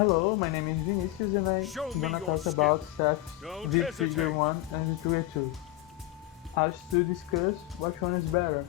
Hello, my name is Vinicius and I'm gonna talk about Seth's V-Trigger 1 and V-Trigger 2. As to discuss which one is better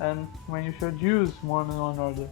and when you should use one or another.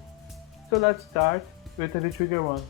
So let's start with the V-Trigger 1.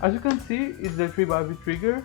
As you can see, it's a 3-bar V-Trigger,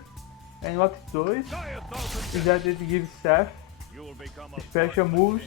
and what it does is that it gives Seth special moves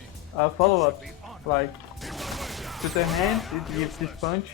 follow-up, like to the hands it gives this punch,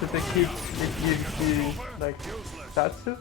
to the kick it gives the like Tatsu,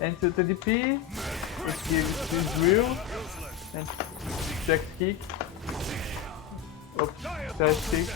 and to the DP it gives this drill and check kick. Oops, dash kick.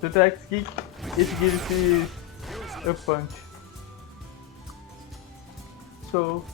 To the X kick it gives this a punch. So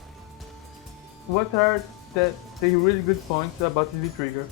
what are the really good points about the V-Trigger?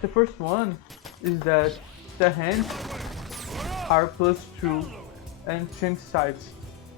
The first one is that the hands are +2 and change sides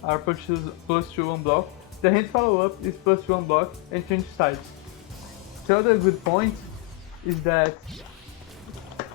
are +2 on block. The hands follow up is +2 on block and change sides. The other good point is that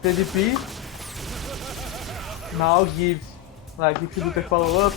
the DP now gives, like if you do the follow up,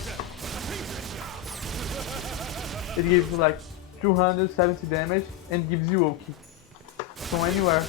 it gives like 270 damage and gives you Oki from anywhere.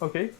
Okay,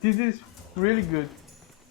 this is really good.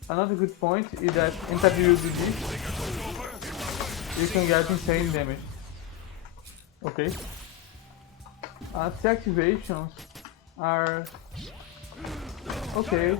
Another good point is that anytime you do this, you can get insane damage. Okay, the activations are okay.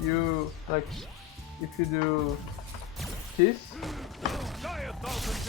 You like if you do this,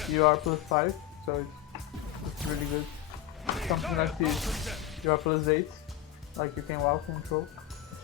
you are +5, so it's really good. Something like this, you are +8, like you can walk and throw.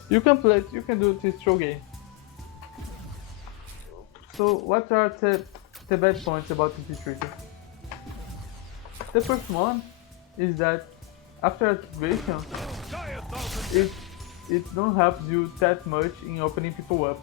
You can do this throw game. So what are the bad points about the V-Trigger? The first one is that after activation, it don't help you that much in opening people up.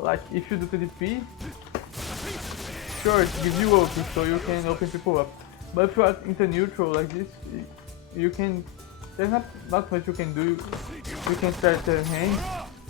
Like if you do TDP, sure it gives you open, so you can open people up. But if you are into neutral like this, you can. There's not much you can do. You can start the range,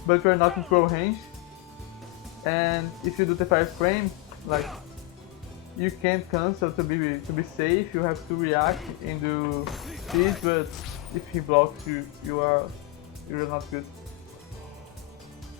but you are not in pro range. And if you do the 5 frame, like you can't cancel to be safe. You have to react and do speed. But if he blocks you, you're not good.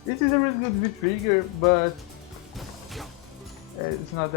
This is a really good V-Trigger, but it's not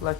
like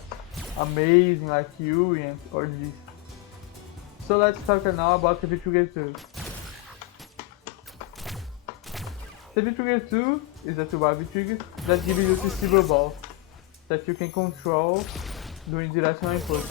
amazing like Yui or this. So let's talk now about the V-Trigger 2. The V-Trigger 2 is a 2-bar V-Trigger that gives you the silver ball that you can control during directional input.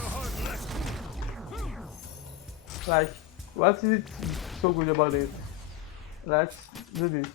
Like, what is it so good about it? Let's do this.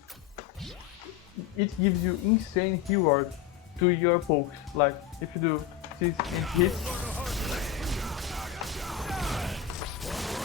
It gives you insane reward to your pokes. Like if you do this and hit,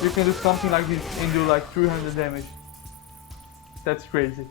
you can do something like this and do like 300 damage. That's crazy.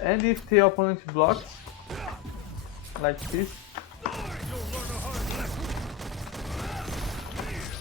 And if the opponent blocks like this,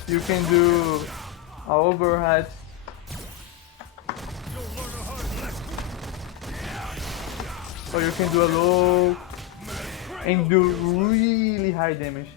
you can do a overhead. Or you can do a low and do really high damage.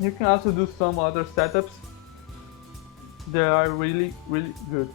You can also do some other setups that are really good.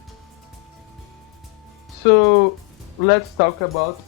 So let's talk about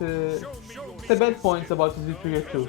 the bad points about the V-Trigger 2.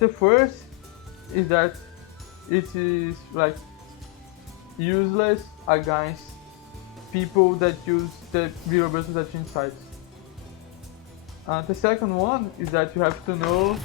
The first is that it is like useless against people that use the zero versus action sides. The second one is that you have to know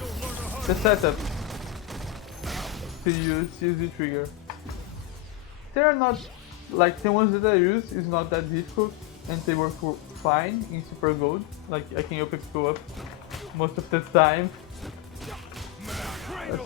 the setup to use this V-Trigger. They are not, like the ones that I use is not that difficult and they work fine in Super Gold. Like I can open people up most of the time.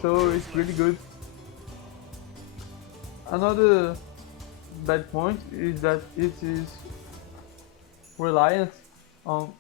So it's really good. Another bad point is that it is reliant on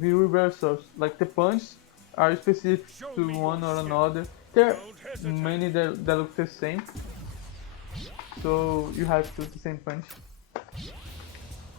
the reversals, like the punches are specific to one or another. There are many that look the same, so you have to do the same punch.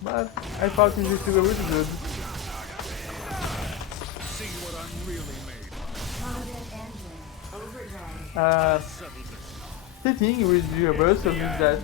but I thought this was really good. See what I'm really made The thing with reversal is that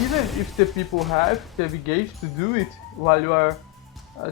even if the people have the gauge to do it while you are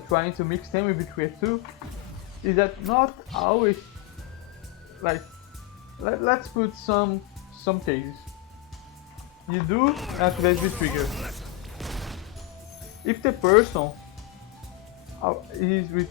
trying to mix them with between two, is that not always like let's put some cases. You do activate the trigger. If the person is with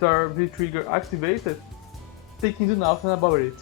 their V trigger activated, they can do nothing about it.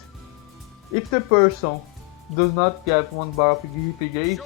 If the person does not get 1 bar of HP gauge,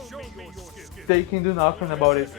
they can do nothing about it.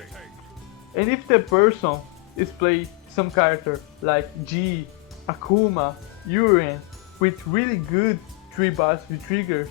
And if the person is playing some character like G, Akuma, Urien with really good 3 bars V trigger,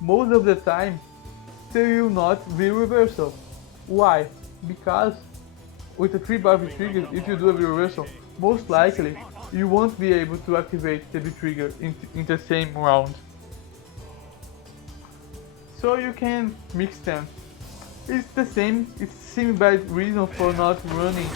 most of the time they will not be reversal. Why? Because with a 3 bar V trigger, if you do a V reversal, most likely you won't be able to activate the V trigger in the same round. So you can mix them. It's the same bad reason for not running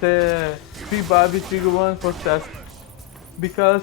the 3 bar V trigger one for Seth. Because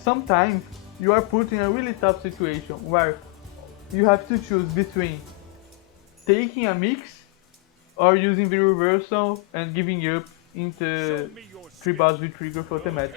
sometimes you are put in a really tough situation where you have to choose between taking a mix or using the reversal and giving up into 3 bars V trigger for the match.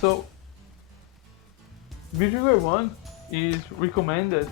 So V trigger 1 is recommended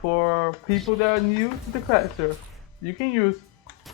for people that are new to the character. You can use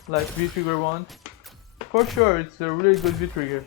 like V trigger 1. For sure, it's a really good V trigger.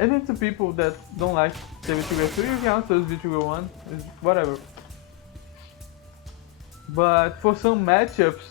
Even to people that don't like the V trigger 2, you can also use V trigger 1. It's whatever. But for some matchups,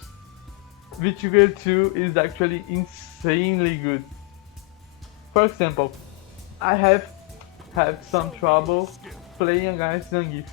V trigger 2 is actually insanely good. For example, I have had some trouble playing against Zangief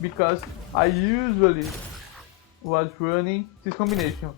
because I usually was running this combination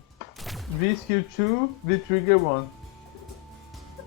V skill 2, V trigger 1,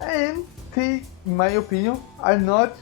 and they, in my opinion, are not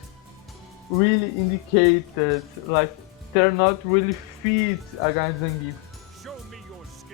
really indicated, like they're not really fit against Zangief.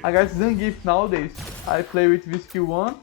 Against Zangief nowadays, I play with V skill 1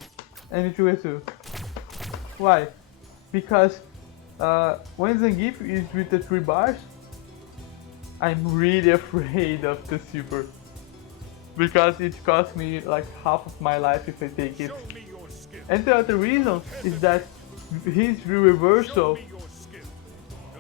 and V trigger 2. Why? Because when Zangief is with the 3 bars, I'm really afraid of the super. Because it costs me like half of my life if I take it. And the other reason is that his reversal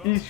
is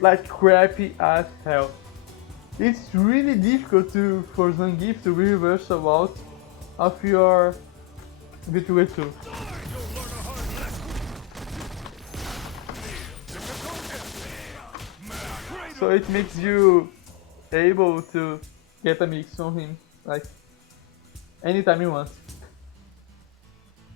like crappy as hell. It's really difficult for Zangief to reversal out of your V2 2. So it makes you able to get a mix on him, like anytime you want.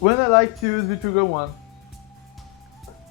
When I like to use V trigger 1,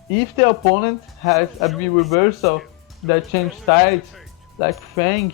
if the opponent has a V reversal that changes sides, like Fang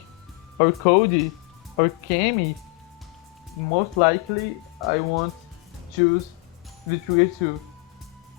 or Cody or Kami, most likely I won't choose V trigger 2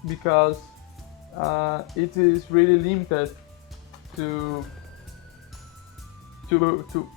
because it is really limited to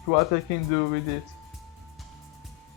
what I can do with it.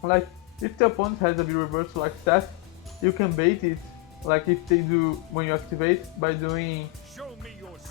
Like if the opponent has a V reversal like Seth, you can bait it, like if they do when you activate, by doing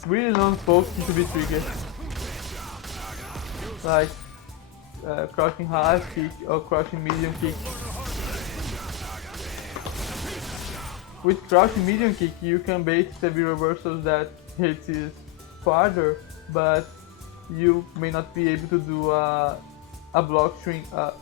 really long pokes into V trigger, like crouching hard kick or crouching medium kick. With crouching medium kick, you can bait the V reversals that hits it farther, but you may not be able to do a block string, a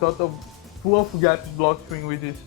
total full of gap block string with this.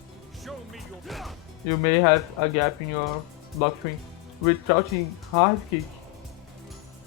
You may have a gap in your block string. With crouching hard kick,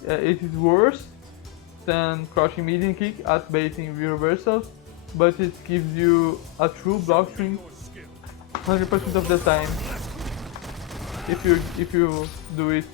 it is worse than crouching medium kick at baiting V reversals, but it gives you a true block string 100% of the time if you do it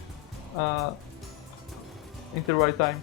in the right time.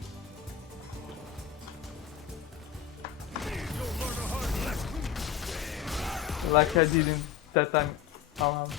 Like I did in that time around.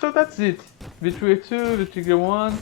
So that's it. V trigger 2, V trigger 1.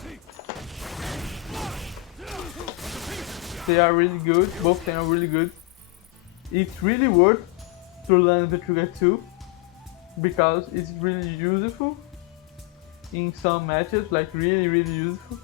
They are really good, both of them are really good. It's really worth to learn the Trigger 2 because it's really useful in some matches, like really useful.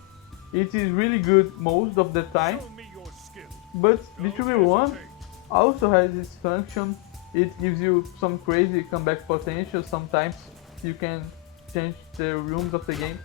It is really good most of the time, Show me your skill. but the Trigger 1 hesitate. also has its function. It gives you some crazy comeback potential. Sometimes you can change the rooms of the game.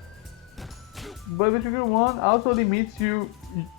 But the Trigger 1 also limits you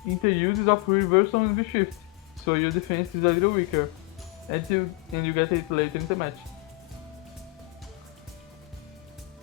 into uses of reversal and V-shift, so your defense is a little weaker, and you get it later in the match.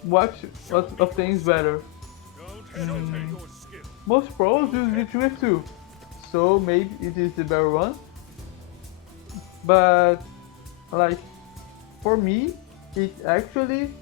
What of things better? Don't hesitate your skill. Most pros use the Trigger 2, so maybe it is the better one. But like for me, it actually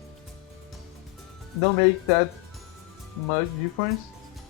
don't make that much difference.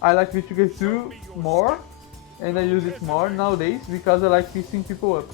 I like V-Trigger 2 more, and I use it more nowadays because I like pissing people up.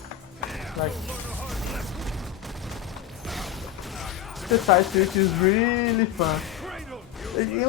Like the side switch is really fun.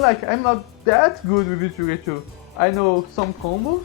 Like I'm not that good with V-Trigger 2. I know some combos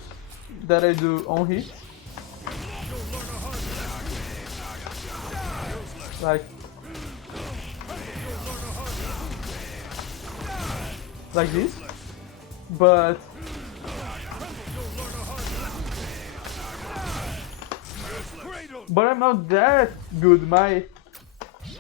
that I do on hit. Like this, but I'm not that good. My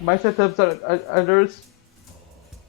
setups are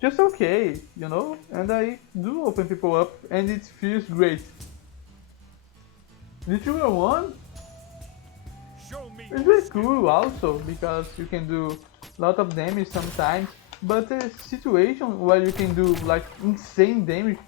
just okay, you know, and I do open people up, and it feels great. The Trigger 1 Show me is your really skill. cool also because you can do a lot of damage sometimes, but the situation where you can do like insane damage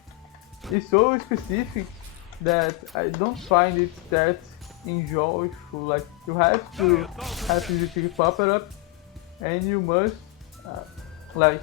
is so specific that I don't find it that enjoyable. Like you have to pop it up, and you must like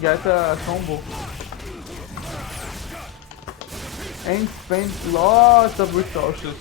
get a combo and spend lots of resources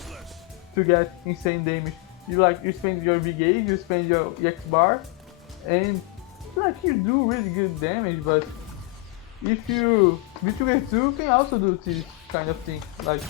to get insane damage. You spend your V gauge, you spend your EX bar, and like you do really good damage. But if you V-Trigger 2 can also do this kind of thing. Like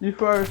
if you are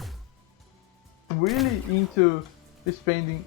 really into spending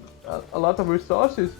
a lot of resources,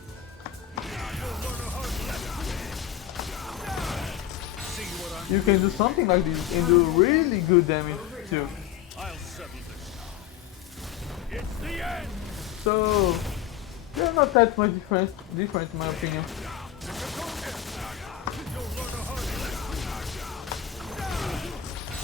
you can do something like this and do really good damage too. I'll settle this. It's the end. So they're not that much different in my opinion.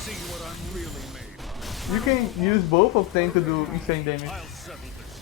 See what I'm really made of. You can use both of them to do insane damage. I'll settle this.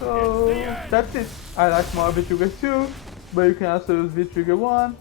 So that's it. I like more V-Trigger 2, but you can also use V-Trigger 1.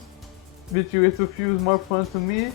V-Trigger 2 feels more fun to me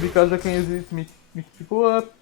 because I can use it to mix people up.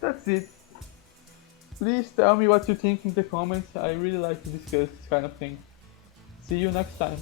That's it. Please tell me what you think in the comments. I really like to discuss this kind of thing. See you next time.